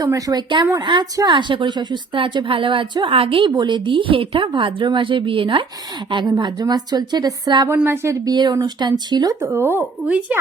তোমরা সবাই কেমন আছো? আশা করি সবাই সুস্থ আছো, ভালো আছো। আগেই বলে দিই, এটা ভাদ্র মাসের বিয়ে নয়, এখন ভাদ্র মাস চলছে, এটা শ্রাবণ মাসের বিয়ের অনুষ্ঠান ছিল। তো ওই যে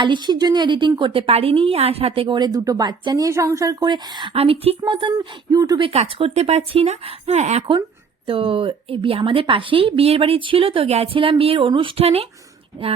আলিশির জন্য এডিটিং করতে পারিনি, আর সাথে করে দুটো বাচ্চা নিয়ে সংসার করে আমি ঠিক মতন ইউটিউবে কাজ করতে পারছি না। হ্যাঁ, এখন তো আমাদের পাশেই বিয়ের বাড়ি ছিল, তো গেছিলাম বিয়ের অনুষ্ঠানে।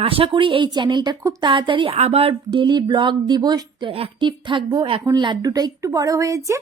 আশা করি এই চ্যানেলটা খুব তাড়াতাড়ি আবার ডেলি ব্লগ দিব, অ্যাক্টিভ থাকবো। এখন লাড্ডুটা একটু বড় হয়েছে,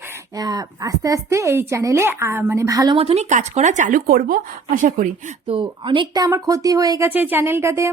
আস্তে আস্তে এই চ্যানেলে মানে ভালো মতনই কাজ করা চালু করব আশা করি। তো অনেকটা আমার ক্ষতি হয়ে গেছে এই চ্যানেলটাতে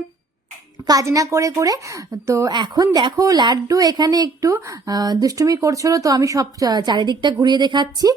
কাজ না করে করে। তো এখন দেখো লাড্ডু এখানে একটু দুষ্টুমি করছিল, তো আমি সব চারিদিকটা ঘুরিয়ে দেখাচ্ছি।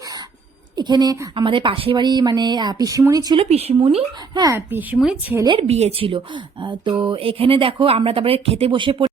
এখানে আমাদের পাশের বাড়ি মানে পিসিমণি ছিল, পিসিমণির ছেলের বিয়ে ছিল। তো এখানে দেখো আমরা তারপরে খেতে বসে পড়ি।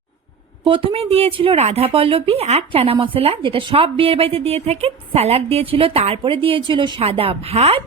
প্রথমে দিয়েছিল রাধা পল্লবী আর চানা মশলা, যেটা সব বিয়ের বাড়িতে দিয়ে থাকে, স্যালাড দিয়েছিল, তারপরে দিয়েছিল সাদা ভাত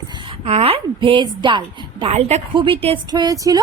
আর ভেজ ডাল। ডালটা খুবই টেস্ট হয়েছিল।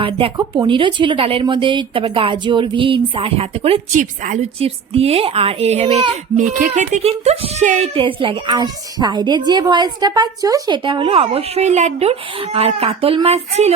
আর দেখো পনিরও ছিল ডালের মধ্যে, তারপর গাজর, বিনস, আর সাথে করে চিপস, আলু চিপস দিয়ে, আর এইভাবে মেখে খেতে কিন্তু সেই টেস্ট লাগে। আর সাইডে যে ভয়েসটা পাচ্ছ সেটা হলো অবশ্যই লাড্ডুর। আর কাতল মাছ ছিল,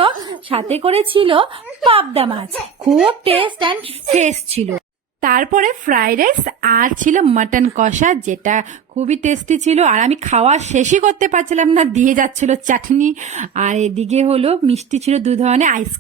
সাথে করে ছিল পাবদা মাছ, খুব টেস্ট অ্যান্ড ফ্রেশ ছিল। তারপরে ফ্রাইড রাইস আর ছিল মাটন কষা, যেটা খুবই টেস্টি ছিল। আর আমি খাওয়া শেষই করতে পারছিলাম না, দিয়ে যাচ্ছিল চাটনি। আর এদিকে হলো মিষ্টি ছিল দু ধরনের, আইস